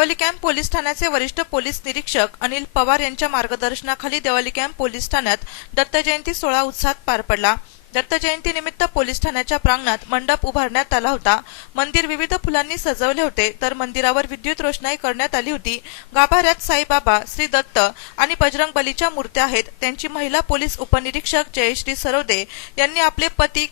देवली camp police ठाण्याचे वरिष्ठ पोलीस निरीक्षक अनिल पवार यांच्या मार्गदर्शनाखाली देवली कॅम्प पोलीस ठाण्यात दत्त जयंती सोहळा उत्साहात पार पडला। दत्त जयंतीनिमित्त पोलीस ठाण्याच्या प्रांगणात मंडप उभारण्यात आला होता। मंदिर विविध फुलांनी सजवले होते, तर मंदिरावर विद्युत रोषणाई करण्यात आली होती। गाभाऱ्यात साईबाबा, श्री दत्त आणि बजरंग बलीच्या मूर्त्या आहेत। त्यांची महिला पोलीस उपनिरीक्षक जयश्री सरोदे यांनी आपले पती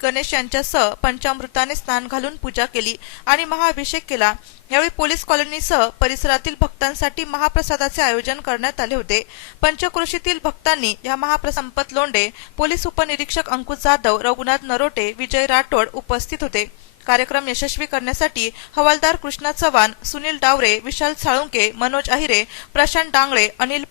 गणेश यांच्यासह पंचामृताने स्नान घालून पूजा केली आणि महाअभिषेक केला। यावेळी पोलीस कॉलनीसह परिसरातील भक्तांसाठी महाप्रसादाचे आयोजन करण्यात आले होते। पंचक्रोशीतील भक्तांनी या महाप्रसाद लोंढे, पोलीस उपनिरीक्षक अंकुश जाधव, रघुनाथ नरोटे, विजय राठोड उपस्थित होते। कार्यक्रम यशस्वी करण्यासाठी हवालदार कृष्णा चव्हाण, सुनील डावरे, विशाल साळुंके, मनोज अहिरे, प्रशांत डांगळे, अनिल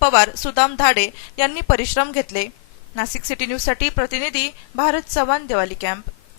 पवार, सुदाम धाडे यांनी परिश्रम घेतले। नाशिक सिटी न्यूज साठी प्रतिनिधी भारत चव्हाण, देवली कॅम्प।